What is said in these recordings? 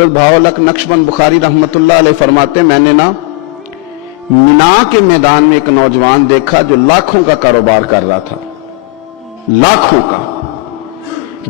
حضرت بہاولق نقشبند بخاری رحمتullah علیہ فرماتے ہیں میں نے نا مینا کے میدان میں ایک نوجوان دیکھا جو لاکھوں کا کاروبار کر رہا تھا، لاکھوں کا،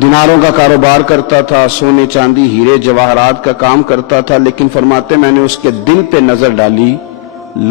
دیناروں کا کاروبار کرتا تھا، سونے چاندی ہیرے جواہرات کا کام کرتا تھا، لیکن فرماتے میں نے اس کے دل پہ نظر ڈالی،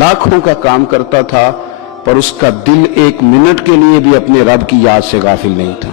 لاکھوں کا کام کرتا تھا پر اس کا دل ایک منٹ کے لیے بھی اپنے رب کی یاد سے غافل نہیں تھا،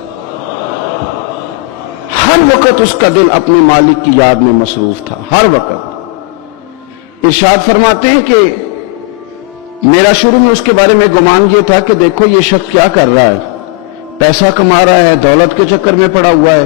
ہر وقت اس کا دل اپنے مالک کی یاد میں مصروف تھا، ہر وقت۔ ارشاد فرماتے ہیں کہ میرا شروع میں اس کے بارے میں گمان یہ تھا کہ دیکھو یہ شخص کیا کر رہا ہے، پیسہ کما رہا ہے، دولت کے چکر میں پڑا ہوا ہے۔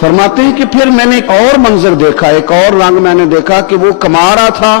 فرماتے ہیں کہ پھر میں نے ایک اور منظر دیکھا، ایک اور رنگ میں نے دیکھا کہ وہ کما رہا تھا،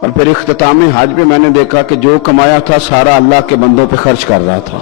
اور پھر اختتام حج پہ میں نے دیکھا کہ جو کمایا تھا سارا اللہ کے بندوں پہ خرچ کر رہا تھا۔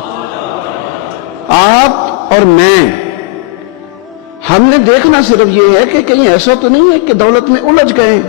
آپ اور میں، ہم نے دیکھنا صرف یہ ہے کہ کہیں ایسا تو نہیں ہے کہ دولت میں الجھ گئے۔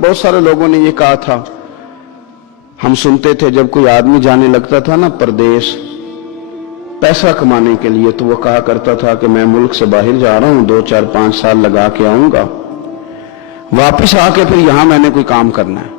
بہت سارے لوگوں نے یہ کہا تھا، ہم سنتے تھے جب کوئی آدمی جانے لگتا تھا نا پردیس پیسہ کمانے کے لیے، تو وہ کہا کرتا تھا کہ میں ملک سے باہر جا رہا ہوں، 2 4 5 سال لگا کے آؤں گا، واپس آ کے پھر یہاں میں نے کوئی کام کرنا ہے،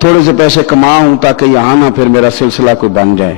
تھوڑے سے پیسے کماؤں تاکہ یہاں نہ پھر میرا سلسلہ کوئی بن جائے۔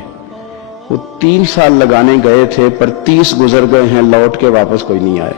وہ 3 سال لگانے گئے تھے پر 30 گزر گئے ہیں، لوٹ کے واپس کوئی نہیں آئے۔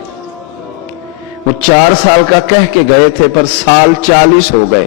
وہ 4 سال کا کہہ کے گئے تھے پر سال 40 ہو گئے،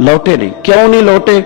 لوٹے نہیں۔ کیوں نہیں لوٹے؟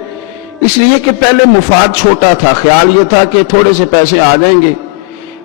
اس لیے کہ پہلے مفاد چھوٹا تھا، خیال یہ تھا کہ تھوڑے سے پیسے آ جائیں گے،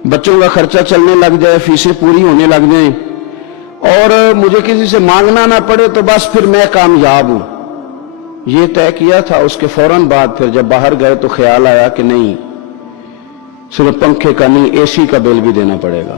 بچوں کا خرچہ چلنے لگ جائے، فیسیں پوری ہونے لگ جائیں، اور مجھے کسی سے مانگنا نہ پڑے تو بس پھر میں کامیاب ہوں۔ یہ طے کیا تھا۔ اس کے فوراً بعد پھر جب باہر گئے تو خیال آیا کہ نہیں، صرف پنکھے کا نہیں، اے سی کا بل بھی دینا پڑے گا۔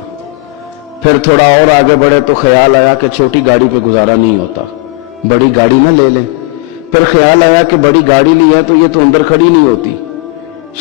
پھر تھوڑا اور آگے بڑھے تو خیال آیا کہ چھوٹی گاڑی پہ گزارا نہیں ہوتا، بڑی گاڑی نہ لے لیں۔ پھر خیال آیا کہ بڑی گاڑی لی ہے تو یہ تو اندر کھڑی نہیں ہوتی،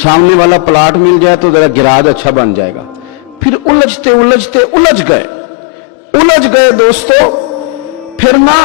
سامنے والا پلاٹ مل جائے تو ذرا گراج اچھا بن جائے گا۔ پھر الجھتے الجھتے الجھ گئے دوستو۔ پھر نہ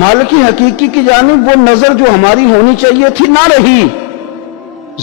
مالک حقیقی کی جانب وہ نظر جو ہماری ہونی چاہیے تھی نہ رہی۔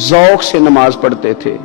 ذوق سے نماز پڑھتے تھے،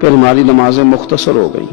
پھر ہماری نمازیں مختصر ہو گئیں۔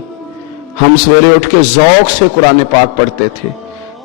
ہم سویرے اٹھ کے ذوق سے قرآن پاک پڑھتے تھے،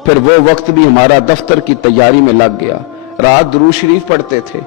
پھر وہ وقت بھی ہمارا دفتر کی تیاری میں لگ گیا، رات درود شریف پڑھتے تھے،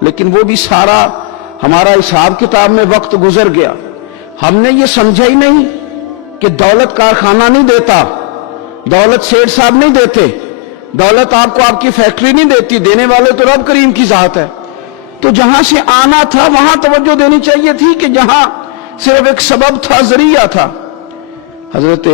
لیکن وہ بھی سارا ہمارا حساب کتاب میں وقت گزر گیا۔ ہم نے یہ سمجھا ہی نہیں کہ دولت کارخانہ نہیں دیتا، دولت سیٹ صاحب نہیں دیتے، دولت آپ کو آپ کی فیکٹری نہیں دیتی، دینے والے تو رب کریم کی ذات ہے۔ تو جہاں سے آنا تھا وہاں توجہ دینی چاہیے تھی کہ جہاں صرف ایک سبب تھا، ذریعہ تھا۔ حضرت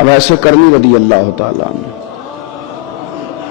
اویس کرنی رضی اللہ تعالیٰ عنہ،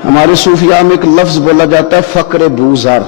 ہمارے صوفیاء میں ایک لفظ بولا جاتا ہے فقر بوذر،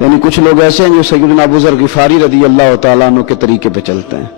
یعنی کچھ لوگ ایسے ہیں جو سیدنا ابو ذر غفاری رضی اللہ تعالیٰ عنہ کے طریقے پہ چلتے ہیں۔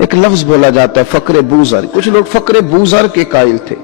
ایک لفظ بولا جاتا ہے فقر بوذر، کچھ لوگ فقر بوذر کے قائل تھے،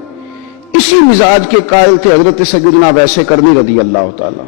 اسی مزاج کے قائل تھے حضرت سیدنا اویس کرنی رضی اللہ تعالیٰ۔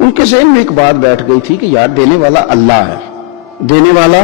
ان کے ذہن میں ایک بات بیٹھ گئی تھی کہ یار دینے والا اللہ ہے، دینے والا،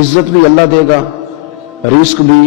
عزت بھی اللہ دے گا، رزق بھی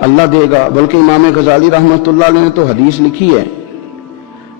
اللہ دے گا۔ بلکہ امام غزالی رحمۃ اللہ علیہ نے تو حدیث لکھی ہے،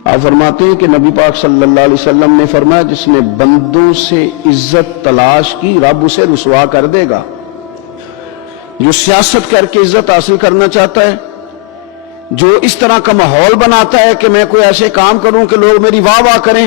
آپ فرماتے ہیں کہ نبی پاک صلی اللہ علیہ وسلم نے فرمایا جس نے بندوں سے عزت تلاش کی رب اسے رسوا کر دے گا۔ جو سیاست کر کے عزت حاصل کرنا چاہتا ہے، جو اس طرح کا ماحول بناتا ہے کہ میں کوئی ایسے کام کروں کہ لوگ میری واہ واہ کریں،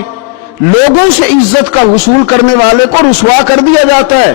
لوگوں سے عزت کا حصول کرنے والے کو رسوا کر دیا جاتا ہے۔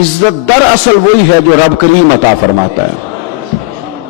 عزت در اصل وہی ہے جو رب کریم عطا فرماتا ہے۔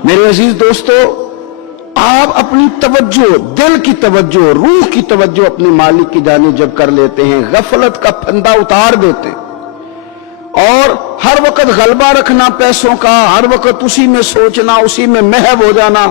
میرے عزیز دوستو، آپ اپنی توجہ، دل کی توجہ، روح کی توجہ اپنے مالک کی جانب جب کر لیتے ہیں، غفلت کا پھندا اتار دیتے اور ہر وقت غلبہ رکھنا پیسوں کا، ہر وقت اسی میں سوچنا، اسی میں محو ہو جانا،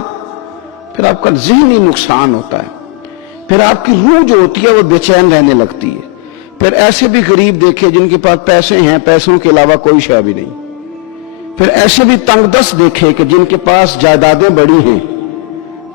پھر آپ کا ذہنی نقصان ہوتا ہے، پھر آپ کی روح جو ہوتی ہے وہ بے چین رہنے لگتی ہے۔ پھر ایسے بھی غریب دیکھے جن کے پاس پیسے ہیں، پیسوں کے علاوہ کوئی شے بھی نہیں۔ پھر ایسے بھی تنگ دست دیکھے کہ جن کے پاس جائیدادیں بڑی ہیں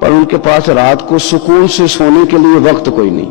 پر ان کے پاس رات کو سکون سے سونے کے لیے وقت کوئی نہیں۔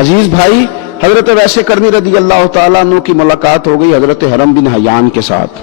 عزیز بھائی، حضرت اویس کرنی رضی اللہ تعالیٰ عنہ کی ملاقات ہو گئی حضرت حرم بن حیان کے ساتھ،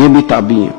یہ بھی تابعی ہیں۔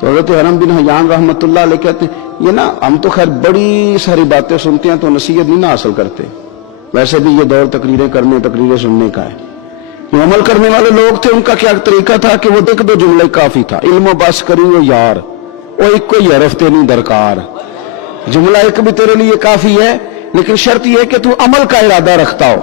تو حضرت حرم بن حیان رحمۃ اللہ علیہ کہتے ہیں یہ نا ہم تو خیر بڑی ساری باتیں سنتے ہیں تو نصیحت نہیں نہ حاصل کرتے، ویسے بھی یہ دور تقریریں کرنے، تقریریں سننے کا ہے، جو عمل کرنے والے لوگ تھے ان کا کیا طریقہ تھا کہ وہ دیکھ دو جملہ کافی تھا، علم و بس کری وہ یار، وہ ایک کوئی حرف تے نہیں درکار، جملہ ایک بھی تیرے لیے کافی ہے، لیکن شرط یہ ہے کہ تو عمل کا ارادہ رکھتا ہو،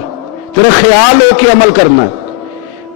تیرا خیال ہو کہ عمل کرنا ہے۔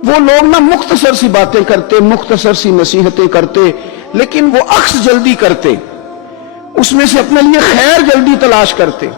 وہ لوگ نا مختصر سی باتیں کرتے، مختصر سی نصیحتیں کرتے، لیکن وہ عکس جلدی کرتے، اس میں سے اپنے لیے خیر جلدی تلاش کرتے۔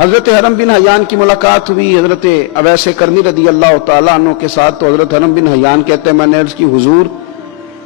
حضرت حرم بن حیان کی ملاقات ہوئی حضرت اویس کرنی رضی اللہ تعالیٰ عنہ کے ساتھ، تو حضرت حرم بن حیان کہتے ہیں میں نے عرض کی حضور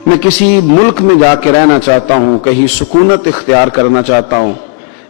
میں کسی ملک میں جا کے رہنا چاہتا ہوں، کہیں سکونت اختیار کرنا چاہتا ہوں،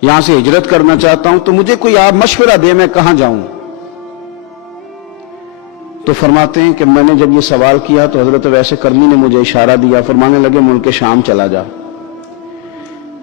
یہاں سے ہجرت کرنا چاہتا ہوں، تو مجھے کوئی آپ مشورہ دے میں کہاں جاؤں؟ تو فرماتے ہیں کہ میں نے جب یہ سوال کیا تو حضرت اویس کرنی نے مجھے اشارہ دیا، فرمانے لگے ملک شام چلا جا۔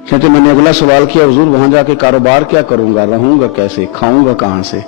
کہتے میں نے اگلا سوال کیا حضور وہاں جا کے کاروبار کیا کروں گا، رہوں گا کیسے، کھاؤں گا کہاں سے؟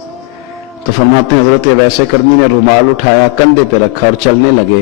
تو فرماتے ہیں حضرت اویس کرنی نے رومال اٹھایا، کندھے پہ رکھا اور چلنے لگے۔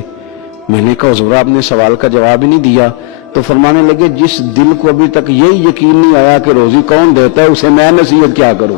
میں نے کہا حضور آپ نے سوال کا جواب ہی نہیں دیا۔ تو فرمانے لگے جس دل کو ابھی تک یہی یقین نہیں آیا کہ روزی کون دیتا ہے اسے میں نصیحت کیا کروں؟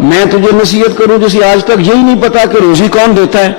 میں تجھے نصیحت کروں جسے آج تک یہی نہیں پتا کہ روزی کون دیتا ہے؟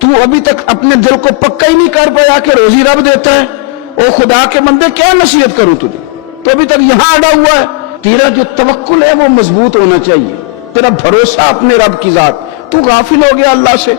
تو ابھی تک اپنے دل کو پکا ہی نہیں کر پایا کہ روزی رب دیتا ہے؟ او خدا کے بندے کیا نصیحت کروں تجھے؟ تو ابھی تک یہاں اڑا ہوا ہے۔ تیرا جو توکل ہے وہ مضبوط ہونا چاہیے، تیرا بھروسہ اپنے رب کی ذات۔ تو غافل ہو گیا اللہ سے،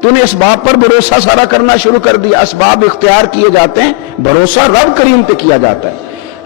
تو نے اسباب پر بھروسہ سارا کرنا شروع کر دیا۔ اسباب اختیار کیے جاتے ہیں، بھروسہ رب کریم پہ کیا جاتا ہے۔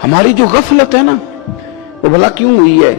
ہماری جو غفلت ہے نا وہ بھلا کیوں ہوئی ہے؟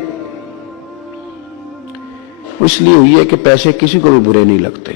اس لیے ہوئی ہے کہ پیسے کسی کو بھی برے نہیں لگتے،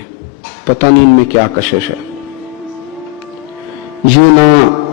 پتہ نہیں ان میں کیا کشش ہے۔ یہ نہ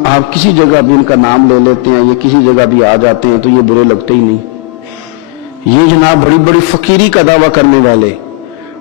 آپ کسی جگہ بھی ان کا نام لے لیتے ہیں، یہ کسی جگہ بھی آ جاتے ہیں تو یہ برے لگتے ہی نہیں۔ یہ جناب بڑی بڑی فقیری کا دعویٰ کرنے والے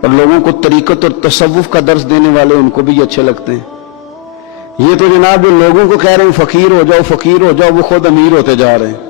اور لوگوں کو طریقت اور تصوف کا درس دینے والے ان کو بھی اچھے لگتے ہیں۔ یہ تو جناب جو لوگوں کو کہہ رہے ہیں فقیر ہو جاؤ فقیر ہو جاؤ، وہ خود امیر ہوتے جا رہے ہیں۔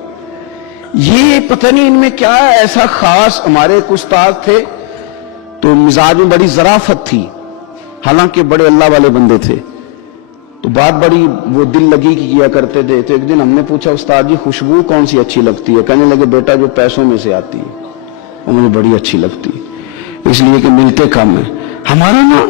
یہ پتہ نہیں ان میں کیا ایسا خاص۔ ہمارے ایک استاد تھے تو مزاج میں بڑی ظرافت تھی، حالانکہ بڑے اللہ والے بندے تھے، تو بات بڑی وہ دل لگی کی کیا کرتے تھے۔ تو ایک دن ہم نے پوچھا استاد جی خوشبو کون سی اچھی لگتی ہے؟ کہنے لگے بیٹا جو پیسوں میں سے آتی ہے وہ مجھے بڑی اچھی لگتی ہے، اس لیے کہ ملتے کم ہیں۔ ہمارا نا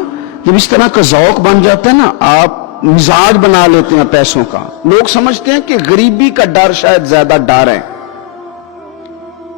جب اس طرح کا ذوق بن جاتا ہے نا، آپ مزاج بنا لیتے ہیں پیسوں کا۔ لوگ سمجھتے ہیں کہ غریبی کا ڈر شاید زیادہ ڈر ہے،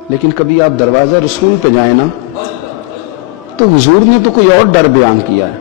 لیکن کبھی آپ دروازہ رسول پہ جائیں نا تو حضور نے تو کوئی اور ڈر بیان کیا ہے۔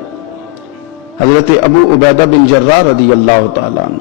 حضرت ابو عبیدہ بن جراح رضی اللہ تعالیٰ عنہ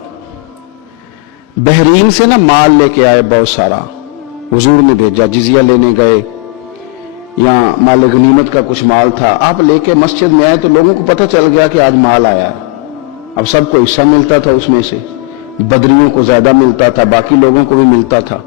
بحرین سے نا مال لے کے آئے بہت سارا، حضور نے بھیجا، جزیہ لینے گئے، یا مال غنیمت کا کچھ مال تھا، آپ لے کے مسجد میں آئے تو لوگوں کو پتہ چل گیا کہ آج مال آیا ہے۔ اب سب کو حصہ ملتا تھا اس میں سے، بدریوں کو زیادہ ملتا تھا، باقی لوگوں کو بھی ملتا تھا۔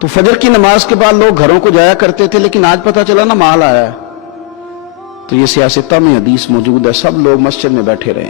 تو فجر کی نماز کے بعد لوگ گھروں کو جایا کرتے تھے، لیکن آج پتہ چلا نا مال آیا ہے، تو یہ سیاستہ میں حدیث موجود ہے، سب لوگ مسجد میں بیٹھے رہے۔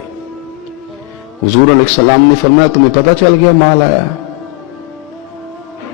حضور علیہ السلام نے فرمایا تمہیں پتہ چل گیا مال آیا ہے؟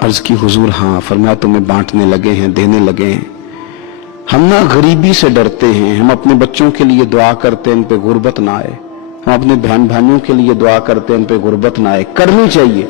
عرض کی حضور ہاں۔ فرمایا تمہیں بانٹنے لگے ہیں، دینے لگے ہیں۔ ہم نہ غریبی سے ڈرتے ہیں، ہم اپنے بچوں کے لیے دعا کرتے ہیں ان پہ غربت نہ آئے، ہم اپنے بہن بھائیوں کے لیے دعا کرتے ہیں ان پہ غربت نہ آئے، کرنی چاہیے۔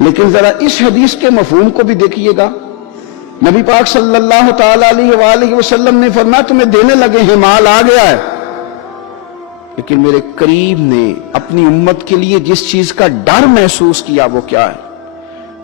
لیکن ذرا اس حدیث کے مفہوم کو بھی دیکھیے گا۔ نبی پاک صلی اللہ تعالی علیہ وآلہ وسلم نے فرمایا تمہیں دینے لگے ہیں، مال آ گیا ہے، لیکن میرے قریب نے اپنی امت کے لیے جس چیز کا ڈر محسوس کیا وہ کیا ہے؟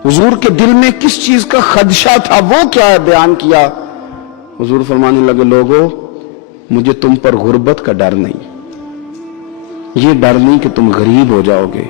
حضور کے دل میں کس چیز کا خدشہ تھا وہ کیا ہے بیان کیا۔ حضور فرمانے لگے لوگو مجھے تم پر غربت کا ڈر نہیں، یہ ڈر نہیں کہ تم غریب ہو جاؤ گے،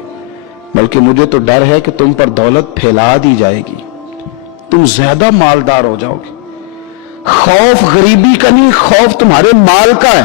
بلکہ مجھے تو ڈر ہے کہ تم پر دولت پھیلا دی جائے گی، تم زیادہ مالدار ہو جاؤ گے۔ خوف غریبی کا نہیں، خوف تمہارے مال کا ہے۔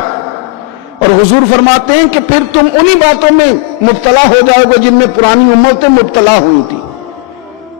اور حضور فرماتے ہیں کہ پھر تم انہی باتوں میں مبتلا ہو جاؤ گے جن میں پرانی امتیں مبتلا ہوئی تھی،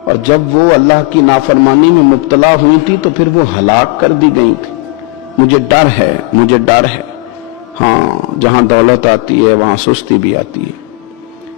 اور جب وہ اللہ کی نافرمانی میں مبتلا ہوئی تھی تو پھر وہ ہلاک کر دی گئی تھی۔ مجھے ڈر ہے، مجھے ڈر ہے۔ ہاں جہاں دولت آتی ہے وہاں سستی بھی آتی ہے،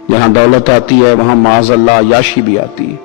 جہاں دولت آتی ہے وہاں معاذ اللہ عیاشی بھی آتی ہے،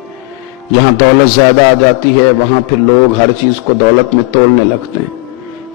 جہاں دولت زیادہ آ جاتی ہے وہاں پھر لوگ ہر چیز کو دولت میں تولنے لگتے ہیں۔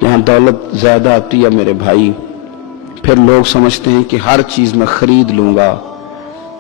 جہاں دولت زیادہ آتی ہے میرے بھائی پھر لوگ سمجھتے ہیں کہ ہر چیز میں خرید لوں گا،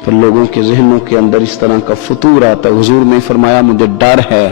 پھر لوگوں کے ذہنوں کے اندر اس طرح کا فطور آتا ہے۔ حضور نے فرمایا مجھے ڈر ہے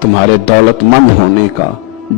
تمہارے دولت مند ہونے کا،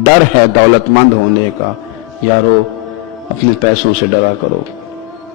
ڈر ہے دولت مند ہونے کا۔ یارو अपने पैसों से डरा करो,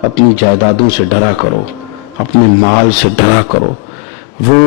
अपनी जायदादों से डरा करो, अपने माल से डरा करो। वो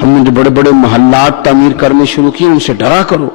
हमने जो बड़े बड़े महल्लात तामीर करने शुरू किए उनसे डरा करो,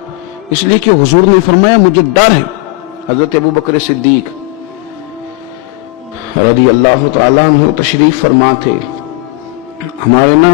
इसलिए कि हुजूर ने फरमाया मुझे डर है। हजरत अबू बकर सिद्दीक रज़ी अल्लाह तआला अन्हु तशरीफ फरमा थे। हमारे ना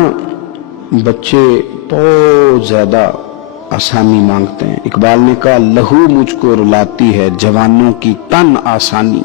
बच्चे बहुत ज्यादा आसानी मांगते हैं। इकबाल ने कहा लहू मुझको रुलाती है जवानों की तन आसानी।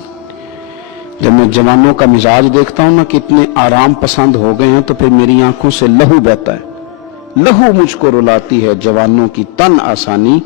जब मैं जवानों का मिजाज देखता हूं ना कि इतने आराम पसंद हो गए हैं तो फिर मेरी आंखों से लहू बहता है। लहू मुझको रुलाती है जवानों की तन आसानी।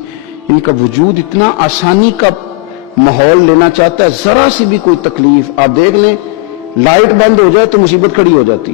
इनका वजूद इतना आसानी का माहौल लेना चाहता है, जरा सी भी कोई तकलीफ आप देख लें, लाइट बंद हो जाए तो मुसीबत खड़ी हो जाती।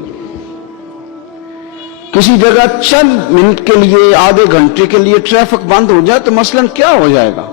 किसी जगह चंद मिनट के लिए, आधे घंटे के लिए ट्रैफिक बंद हो जाए तो मसलन क्या हो जाएगा,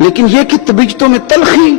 लेकिन यह कि तबीयतों में तलखी,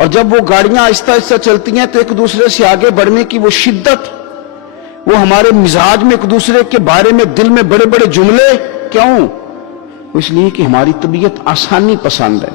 और जब वो गाड़ियां आहिस्ता आहिस्ता चलती हैं तो एक दूसरे से आगे बढ़ने की वो शिद्दत, वो हमारे मिजाज में एक दूसरे के बारे में दिल में बड़े बड़े जुमले, क्यों? इसलिए कि हमारी तबीयत आसानी पसंद है।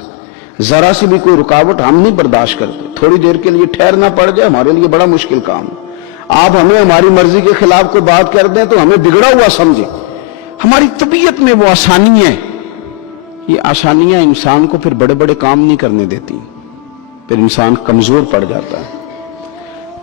जरा सी भी कोई रुकावट हम नहीं बर्दाश्त करते। थोड़ी देर के लिए ठहरना पड़ जाए हमारे लिए बड़ा मुश्किल काम है। आप हमें हमारी मर्जी के खिलाफ कोई बात कर दें तो हमें बिगड़ा हुआ समझे। हमारी तबीयत में वो आसानी है। ये आसानियां इंसान को फिर बड़े बड़े काम नहीं करने देती, फिर इंसान कमजोर पड़ जाता है,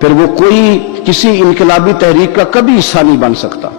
फिर वो कोई किसी इनकलाबी तहरीक का कभी हिस्सा नहीं बन सकता।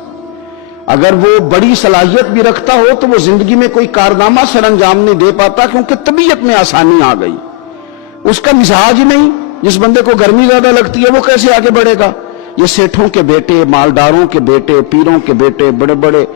अगर वो बड़ी सलाहियत भी रखता हो तो वो जिंदगी में कोई कारनामा सर अंजाम नहीं दे पाता, क्योंकि तबीयत में आसानी आ गई, उसका मिजाज ही नहीं। जिस बंदे को गर्मी ज्यादा लगती है वो कैसे आगे बढ़ेगा? ये सेठों के बेटे, मालदारों के बेटे, पीरों के बेटे, बड़े बड़े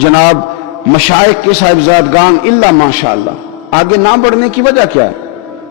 जनाब मशाइख के साहिबजादगान, इल्ला माशाअल्लाह, आगे ना बढ़ने की वजह क्या है?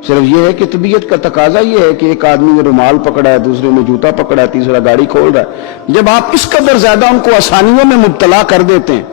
सिर्फ यह है कि तबीयत का तकाजा यह है कि एक आदमी ने रुमाल पकड़ा है, दूसरे ने जूता पकड़ा है, तीसरा गाड़ी खोल रहा है। जब आप इस कदर ज्यादा उनको आसानियों में मुब्तला कर देते हैं,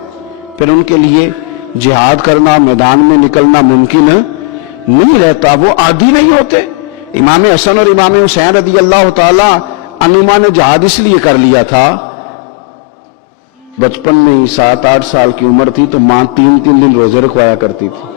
फिर उनके लिए जिहाद करना, मैदान में निकलना मुमकिन नहीं रहता। वो आदी नहीं होते। इमाम हसन और इमाम हुसैन रज़ी अल्लाह तआला अन्हुमा ने जिहाद इसलिए कर लिया था, बचपन में ही 7-8 साल की उम्र थी तो मां 3-3 दिन रोजे रखवाया करती थी।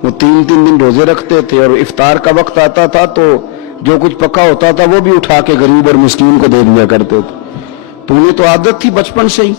वो 3-3 दिन रोजे रखते थे और इफ्तार का वक्त आता था तो जो कुछ पका होता था वो भी उठा के गरीब और मिस्कीन को दे दिया करते थे। तो उन्हें तो आदत थी बचपन से ही।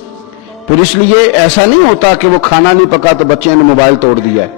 फिर इसलिए ऐसा नहीं होता कि वो खाना नहीं पका तो बच्चे ने मोबाइल तोड़ दिया है,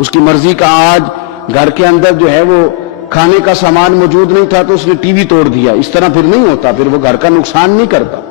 उसकी मर्जी का। आज घर के अंदर जो है वो खाने का सामान मौजूद नहीं था तो उसने टीवी तोड़ दिया, इस तरह फिर नहीं होता, फिर वो घर का नुकसान नहीं करता।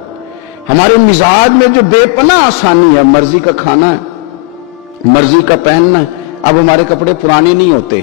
हमारे मिजाज में जो बेपनाह आसानी है, मर्जी का खाना है, मर्जी का पहनना है। अब हमारे कपड़े पुराने नहीं होते,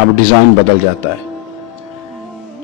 अब डिजाइन बदल जाता है।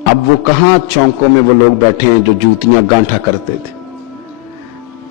अब वो कहां चौकों में वो लोग बैठे हैं जो जूतियां गांठा करते थे।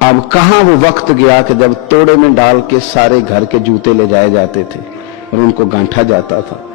अब कहां वो वक्त गया कि जब तोड़े में डाल के सारे घर के जूते ले जाए जाते थे और उनको गांठा जाता था।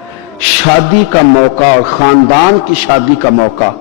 शादी का मौका और खानदान की शादी का मौका,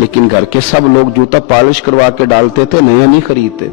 लेकिन घर के सब लोग जूता पॉलिश करवा के डालते थे, नया नहीं खरीदते।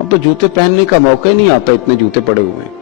अब तो जूते पहनने का मौका ही नहीं आता, इतने जूते पड़े हुए हैं,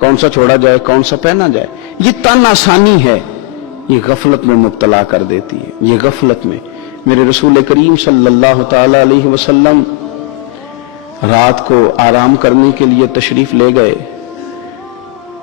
कौन सा छोड़ा जाए, कौन सा पहना जाए। ये तन आसानी है, ये गफलत में मुब्तला कर देती है। ये गफलत में मेरे रसूल करीम सल्लल्लाहु ताला अलैहि वसल्लम रात को आराम करने के लिए तशरीफ ले गए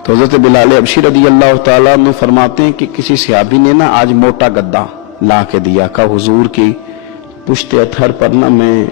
तो हज़रत बिलाल हबशी रज़ी अल्लाह ताला अन्हु फरमाते हैं कि किसी सहाबी ने ना आज मोटा गद्दा ला के दिया। कहा हुजूर की पुश्ते अथर पर ना मैं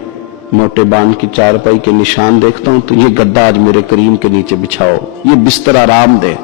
मोटे बान की चारपाई के निशान देखता हूं, तो ये गद्दा आज मेरे करीम के नीचे बिछाओ, ये बिस्तर आराम दे।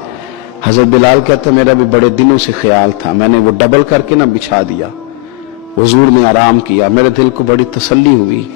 हजरत बिलाल कहता मेरा भी बड़े दिनों से ख्याल था, मैंने वो डबल करके ना बिछा दिया, हुजूर ने आराम किया, मेरे दिल को बड़ी तसल्ली हुई।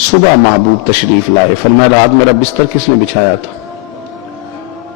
सुबह महबूब तशरीफ लाए, फरमाया रात मेरा बिस्तर किसने बिछाया था?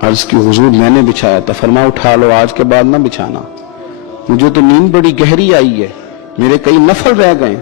अर्ज की हुजूर मैंने बिछाया था। फरमाया उठा लो, आज के बाद ना बिछाना, मुझे तो नींद बड़ी गहरी आई है, मेरे कई नफल रह गए।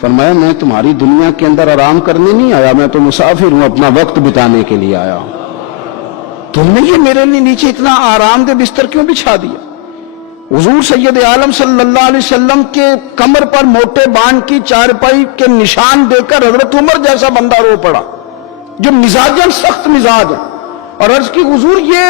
फरमाया मैं तुम्हारी दुनिया के अंदर आराम करने नहीं आया, मैं तो मुसाफिर हूं, अपना वक्त बिताने के लिए आया। तुमने ये मेरे लिए नीचे इतना आरामदेह बिस्तर क्यों बिछा दिया? हुजूर सैयद आलम सल्लल्लाहु अलैहि वसल्लम के कमर पर मोटे बान की चारपाई के निशान देकर हजरत उमर जैसा बंदा रो पड़ा जो मिजाजन सख्त मिजाज है, और अर्ज की हुजूर ये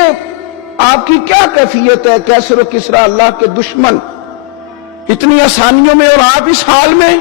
आपकी क्या कैफियत है? कैसर व किसरा अल्लाह के दुश्मन, इतनी आसानियों में और आप इस हाल में।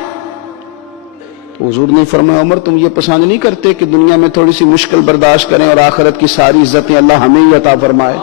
तो हुजूर ने फरमाया उमर तुम ये पसंद नहीं करते कि दुनिया में थोड़ी सी मुश्किल बर्दाश्त करें और आखिरत की सारी इज्जतें अल्लाह हमें ही अता फरमाए?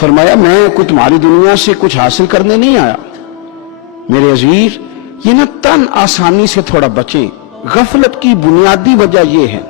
फरमाया मैं कोई तुम्हारी दुनिया से कुछ हासिल करने नहीं आया। मेरे अजीज, ये ना तन आसानी से थोड़ा बचे। गफलत की बुनियादी वजह ये है,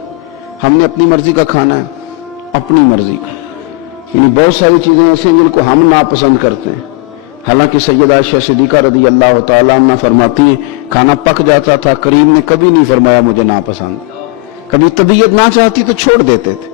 हमने अपनी मर्जी का खाना है, अपनी मर्जी का। यानी बहुत सारी चीजें ऐसी हैं जिनको हम नापसंद करते हैं। हालांकि सैयदा आयशा सिद्दीका रज़ी अल्लाह तआला अन्हा फरमाती है, खाना पक जाता था, करीम ने कभी नहीं फरमाया मुझे नापसंद। कभी तबीयत ना चाहती तो छोड़ देते थे,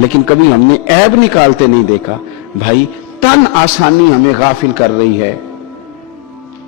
लेकिन कभी हमने ऐब निकालते नहीं देखा। भाई, तन आसानी हमें गाफिल कर रही है।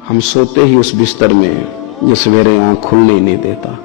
हम सोते ही उस बिस्तर में जो सवेरे आंख खुलने नहीं देता।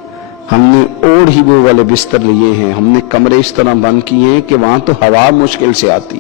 हमने ओढ़ ही वो वाले बिस्तर लिए हैं, हमने कमरे इस तरह बंद किए हैं कि वहां तो हवा मुश्किल से आती,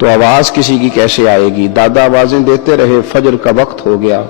तो आवाज किसी की कैसे आएगी। दादा आवाजें देते रहे, फजर का वक्त हो गया,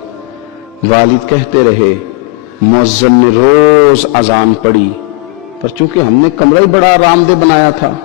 वालिद कहते रहे, मुअज्जिन ने रोज अजान पढ़ी, पर चूंकि हमने कमरा ही बड़ा आरामदेह बनाया था,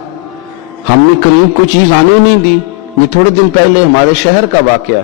हमने करीब कोई चीज आने नहीं दी। ये थोड़े दिन पहले हमारे शहर का वाकया,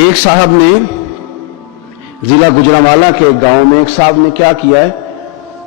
एक साहब ने जिला गुजरांवाला के एक गांव में एक साहब ने क्या किया है,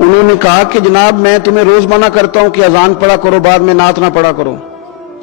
उन्होंने कहा कि जनाब मैं तुम्हें रोज मना करता हूं कि अजान पढ़ा करो, बाद में नात ना पढ़ा करो,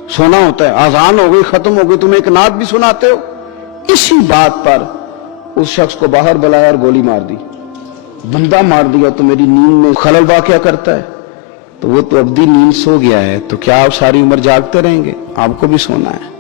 सोना होता है। अजान हो गई, खत्म हो गई, तुम एक नात भी सुनाते हो। इसी बात पर उस शख्स को बाहर बुलाया और गोली मार दी। बंदा मार दिया तो मेरी नींद में खलल वाक़या करता है, तो वो तो अब्दी नींद सो गया है, तो क्या आप सारी उम्र जागते रहेंगे? आपको भी सोना है,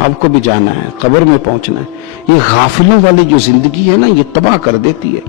आपको भी जाना है, कब्र में पहुंचना है। ये गाफिलों वाली जो जिंदगी है ना, ये तबाह कर देती है,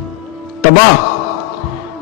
तबाह।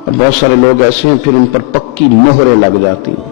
और बहुत सारे लोग ऐसे हैं, फिर उन पर पक्की मोहरें लग जाती हैं।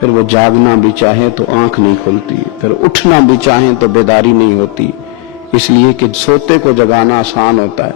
फिर वो जागना भी चाहे तो आंख नहीं खुलती, फिर उठना भी चाहे तो बेदारी नहीं होती। इसलिए कि सोते को जगाना आसान होता है,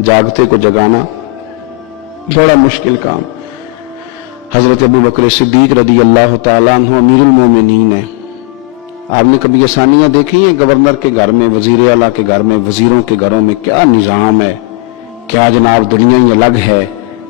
जागते को जगाना बड़ा मुश्किल काम। हजरत अबू बकर सिद्दीक रज़ी अल्लाह तआला अन्हु अमीरुल मोमिनीन है। आपने कभी आसानियां देखी हैं? गवर्नर के घर में, वजीर आला के घर में, वजीरों के घरों में क्या निजाम है, क्या जनाब दुनिया ही अलग है।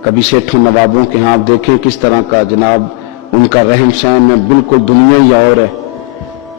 कभी सेठों नवाबों के यहाँ आप देखें किस तरह का जनाब उनका रहन सहन में बिल्कुल दुनिया ही और है।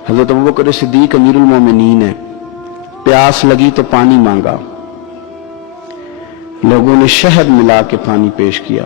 हजरत अबू बकर सिद्दीक अमीरुल मोमिनीन है। प्यास लगी तो पानी मांगा, लोगों ने शहद मिला के पानी पेश किया।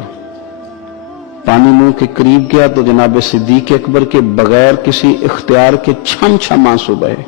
पानी मुंह के करीब गया तो जनाब सिद्दीक अकबर के बगैर किसी इख्तियार के छम छम आंसू बहे।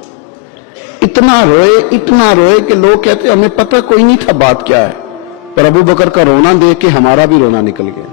इतना रोए कि लोग कहते हमें पता कोई नहीं था बात क्या है, पर अबू बकर का रोना देख के हमारा भी रोना निकल गया।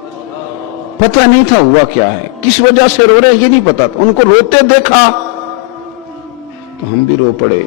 पता नहीं था हुआ क्या है, किस वजह से रो रहे ये नहीं पता था। उनको रोते देखा तो हम भी रो पड़े।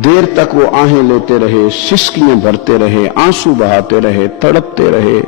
देर तक वो आहें लेते रहे, सिसकियां भरते रहे, आंसू बहाते रहे, तड़पते रहे,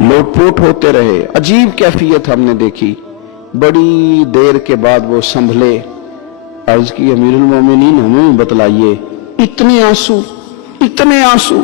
लोटपोट होते रहे। अजीब कैफियत हमने देखी। बड़ी देर के बाद वो संभले। अर्ज की अमीरुल मोमिनीन हमें भी बतलाइए, इतने आंसू, इतने आंसू।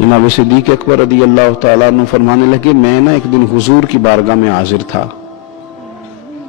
जनाब सिद्दीक अकबर रज़ी अल्लाह तआला अन्हु फरमाने लगे, मैं ना एक दिन हुजूर की बारगाह में हाजिर था,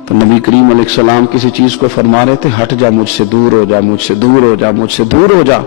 तो नबी करीम अलैहिस्सलाम किसी चीज को फरमा रहे थे, हट जा, मुझसे दूर हो जा, मुझसे दूर हो जा, मुझसे दूर हो जा।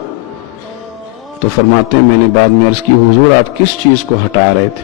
तो फरमाते हैं मैंने बाद में अर्ज की, हुजूर आप किस चीज को हटा रहे थे?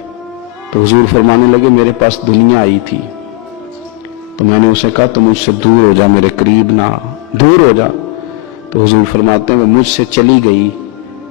तो हुजूर फरमाने लगे, मेरे पास दुनिया आई थी। तो मैंने उसे कहा तो मुझसे दूर हो जा, मेरे करीब ना, दूर हो जा। तो हुजूर फरमाते हैं वो मुझसे चली गई,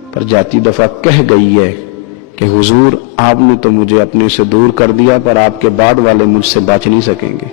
पर जाती दफा कह गई है कि हुजूर आपने तो मुझे अपने से दूर कर दिया, पर आपके बाद वाले मुझसे बच नहीं सकेंगे,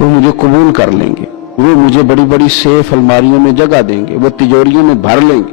वो मुझे कबूल कर लेंगे, वो मुझे बड़ी बड़ी सेफ अलमारियों में जगह देंगे, वो तिजोरियों में भर लेंगे,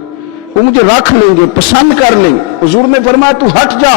वो मुझे रख लेंगे, पसंद कर लेंगे। हुजूर ने फरमाया तू हट जा।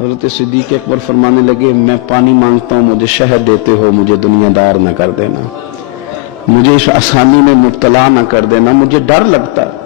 हजरत सिद्दीक अकबर फरमाने लगे, मैं पानी मांगता हूं, मुझे शहद देते हो, मुझे दुनियादार न कर देना, मुझे इस आसानी में मुब्तला न कर देना, मुझे डर लगता है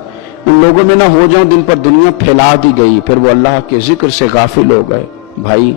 उन लोगों में ना हो जाऊं जिन पर दुनिया फैला दी गई, फिर वो अल्लाह के जिक्र से गाफिल हो गए। भाई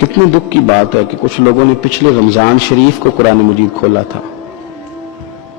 कितने दुख की बात है कि कुछ लोगों ने पिछले रमजान शरीफ को कुरान मजीद खोला था,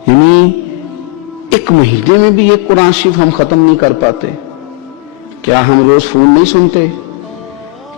यानी एक महीने में भी एक कुरान शरीफ हम खत्म नहीं कर पाते। क्या हम रोज फोन नहीं सुनते?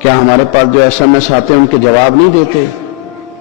क्या हमारे पास जो SMS आते हैं उनके जवाब नहीं देते?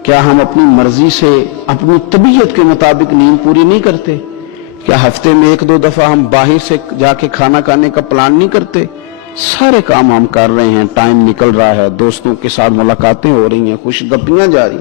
क्या हम अपनी मर्जी से अपनी तबीयत के मुताबिक नींद पूरी नहीं करते? क्या हफ्ते में 1-2 दफा हम बाहर से जाके खाना खाने का प्लान नहीं करते? सारे काम हम कर रहे हैं, टाइम निकल रहा है, दोस्तों के साथ मुलाकातें हो रही हैं, खुशगपियां जा रही,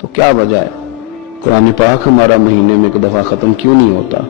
तो क्या वजह है? कुरान पाक हमारा महीने में 1 दफा खत्म क्यों नहीं होता?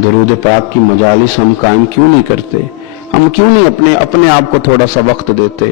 दरूद पाक की मजालिस हम कायम क्यों नहीं करते? हम क्यों नहीं अपने आप को थोड़ा सा वक्त देते?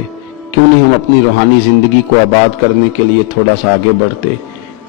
क्यों नहीं हम अपनी रूहानी जिंदगी को आबाद करने के लिए थोड़ा सा आगे बढ़ते,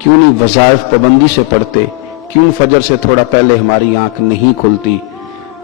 क्यों नहीं वज़ाइफ पाबंदी से पढ़ते, क्यों फजर से थोड़ा पहले हमारी आंख नहीं खुलती,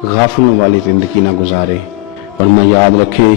गाफिलों वाली जिंदगी ना गुजारे। और मैं याद रखें,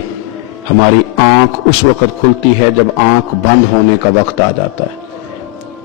हमारी आंख उस वक्त खुलती है जब आंख बंद होने का वक्त आ जाता है।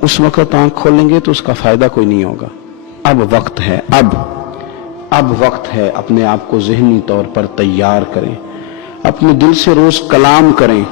उस वक्त आंख खोलेंगे तो उसका फायदा कोई नहीं होगा। अब वक्त है, अब वक्त है, अपने आप को ज़हनी तौर पर तैयार करें, अपने दिल से रोज कलाम करें।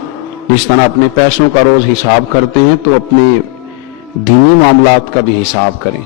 जिस तरह अपने पैसों का रोज हिसाब करते हैं तो अपने दीनी मामलात का भी हिसाब करें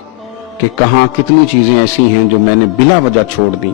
कि कहाँ कितनी चीजें ऐसी हैं जो मैंने बिला वजह छोड़ दी।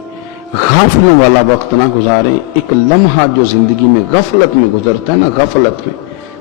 गाफिलों वाला वक्त ना गुजारें। एक लम्हा जो जिंदगी में गफलत में गुजरता है ना, गफलत में,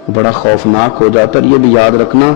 बड़ा खौफनाक हो जाता है। ये भी याद रखना,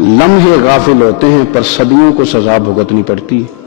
लम्हे गाफिल होते हैं पर सदियों को सजा भुगतनी पड़ती है।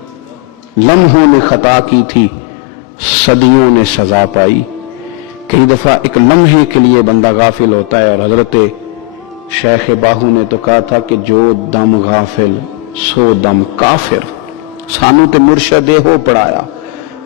लम्हों ने खता की थी, सदियों ने सजा पाई। कई दफा एक लम्हे के लिए बंदा गाफिल होता है। और हजरत शेख बाहू ने तो कहा था कि जो दम गाफिल सो दम काफिर। सानू तो मुर्शद हो पढ़ाया,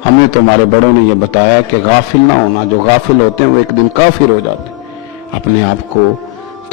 हमें तो हमारे बड़ों ने यह बताया कि गाफिल ना होना। जो गाफिल होते हैं वो एक दिन काफिर हो जाते हैं। अपने आप को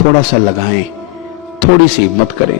थोड़ा सा लगाएं, थोड़ी सी हिम्मत करें।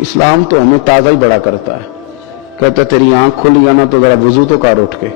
इस्लाम तो हमें ताज़ा ही बड़ा करता है। कहता तेरी आंख खुल गया ना तो जरा वजू तो कर उठ के,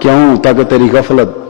क्यों? ताकि तेरी गफलत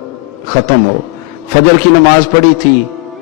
खत्म हो। फजर की नमाज पढ़ी थी,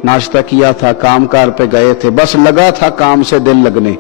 नाश्ता किया था, कामकार पे गए थे, बस लगा था काम से दिल लगने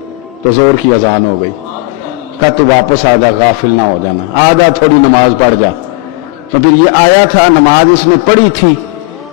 तो जोर की अजान हो गई। कहा तू वापस आ जा, गाफिल ना हो जाना, आ जा थोड़ी नमाज पढ़ जा। तो फिर ये आया था, नमाज इसने पढ़ी थी,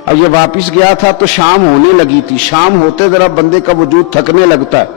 अब ये वापस गया था तो शाम होने लगी थी। शाम होते जरा बंदे का वजूद थकने लगता है,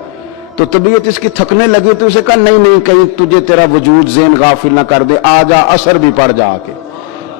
तो तबीयत इसकी थकने लगी तो उसे कहा नहीं नहीं, कहीं तुझे तेरा वजूद ज़हन गाफिल ना कर दे, आ जा असर भी पढ़ जा आके।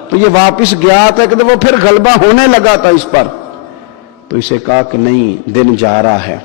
तो ये वापस गया था कि वो फिर गलबा होने लगा था इस पर। तो इसे कहा कि नहीं, दिन जा रहा है,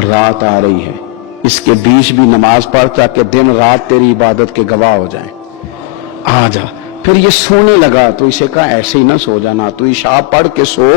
रात आ रही है, इसके बीच भी नमाज पढ़ ताकि दिन रात तेरी इबादत के गवाह हो जाएं, आ जा। फिर ये सोने लगा तो इसे कहा ऐसे ही ना सो जाना, तो इशा पढ़ के सो,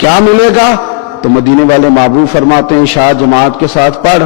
क्या मिलेगा? तो मदीने वाले महबूब फरमाते हैं इशा जमात के साथ पढ़,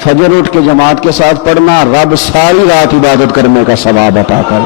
फजर उठ के जमात के साथ पढ़ना, रब सारी रात इबादत करने का सवाब अता कर,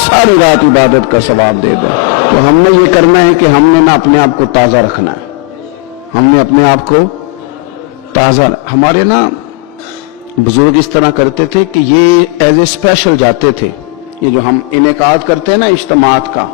सारी रात इबादत का सवाब दे दे। तो हमने ये करना है कि हमने ना अपने आप को ताज़ा रखना है, हमने अपने आप को ताज़ा। हमारे ना बुजुर्ग इस तरह करते थे कि ये एज ए स्पेशल जाते थे। ये जो हम इनेकाद करते हैं ना इज्तिमात का,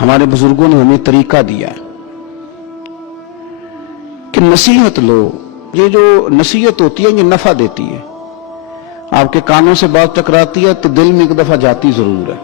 हमारे बुजुर्गों ने हमें तरीका दिया है कि नसीहत लो। ये जो नसीहत होती है ये नफा देती है। आपके कानों से बात टकराती है तो दिल में एक दफा जाती जरूर है,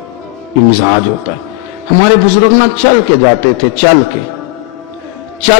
ये मिजाज होता है। हमारे बुजुर्ग ना चल के जाते थे, चल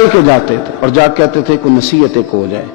के जाते थे और जा कहते थे कोई नसीहत एक हो जाए।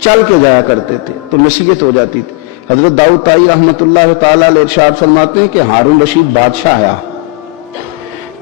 चल के जाया करते थे तो नसीहत हो जाती थी। हजरत दाऊद ताई रहमतुल्लाह ताला अलैह इरशाद फरमाते हैं कि हारून रशीद बादशाह आया,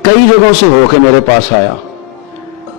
कई जगहों से होकर मेरे पास आया,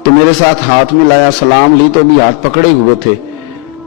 तो मेरे साथ हाथ मिलाया, सलाम ली तो भी हाथ पकड़े हुए थे।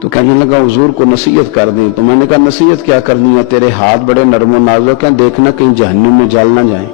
तो कहने लगा हुजूर को नसीहत कर दें। तो मैंने कहा नसीहत क्या करनी है, तेरे हाथ बड़े नरम और नाजुक हैं, देखना कहीं जहन्नुम में जल ना जाए।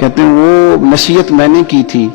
कहते हैं वो नसीहत मैंने की थी,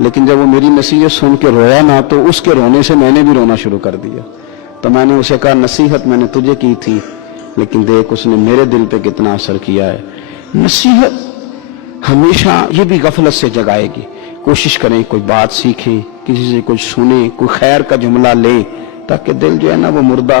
लेकिन जब वो मेरी नसीहत सुन के रोया ना तो उसके रोने से मैंने भी रोना शुरू कर दिया। तो मैंने उसे कहा नसीहत मैंने तुझे की थी, लेकिन देख उसने मेरे दिल पे कितना असर किया है। नसीहत हमेशा ये भी गफलत से जगाएगी। कोशिश करें कोई बात सीखें, किसी से कुछ सुने, कोई खैर का जुमला ले, ताकि दिल जो है ना वो मुर्दा।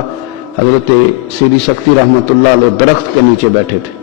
हजरत सीरी सख्ती रहमतुल्लाह अलैह दरख्त के नीचे बैठे थे,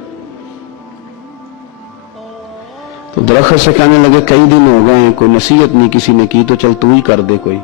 तो दरख्त से कहने लगे कई दिन हो गए हैं कोई नसीहत नहीं किसी ने की, तो चल तू ही कर दे कोई,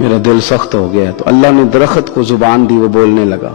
मेरा दिल सख्त हो गया। तो अल्लाह ने दरख्त को जुबान दी, वो बोलने लगा,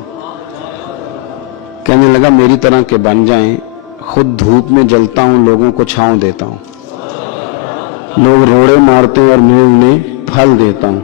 कहने लगा मेरी तरह के बन जाएं, खुद धूप में जलता हूं, लोगों को छांव देता हूं, लोग रोड़े मारते हैं और मैं उन्हें फल देता हूं।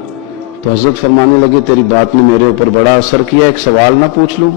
तो हजरत फरमाने लगे तेरी बात ने मेरे ऊपर बड़ा असर किया, एक सवाल ना पूछ लूं?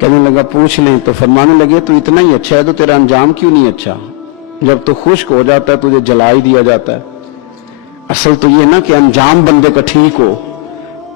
कहने लगा पूछ लें। तो फरमाने लगे तो इतना ही अच्छा है तो तेरा अंजाम क्यों नहीं अच्छा? जब तो खुश्क हो जाता है तुझे जला ही दिया जाता है। असल तो ये ना कि अंजाम बंदे का ठीक हो,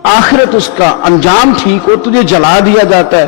आखिरत उसका अंजाम ठीक हो, तुझे जला दिया जाता है।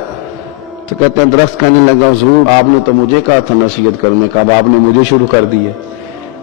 तो कहते हैं दरख्त कहने लगा हुजूर आपने तो मुझे कहा था नसीहत करने का, अब आपने मुझे शुरू कर दी है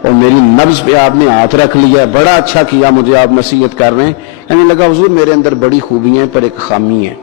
और मेरी नब्ज पे आपने हाथ रख लिया, बड़ा अच्छा किया, मुझे आप नसीहत कर रहे हैं। कहने लगा हुजूर मेरे अंदर बड़ी खूबियां हैं पर एक खामी है,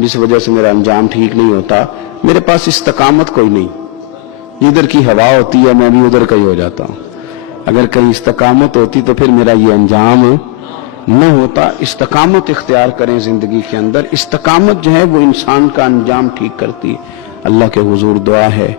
जिस वजह से मेरा अंजाम ठीक नहीं होता, मेरे पास इस्तकामत कोई नहीं, जिधर की हवा होती है मैं भी उधर का ही हो जाता हूं। अगर कहीं इस्तकामत होती तो फिर मेरा ये अंजाम न होता। इस्तकामत इख्तियार करें जिंदगी के अंदर। इस्तकामत जो है वो इंसान का अंजाम ठीक करती है। अल्लाह के हुजूर दुआ है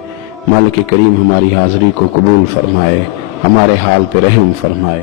मालिक करीम हमारी हाजिरी को कबूल फरमाए, हमारे हाल पे रहम फरमाए।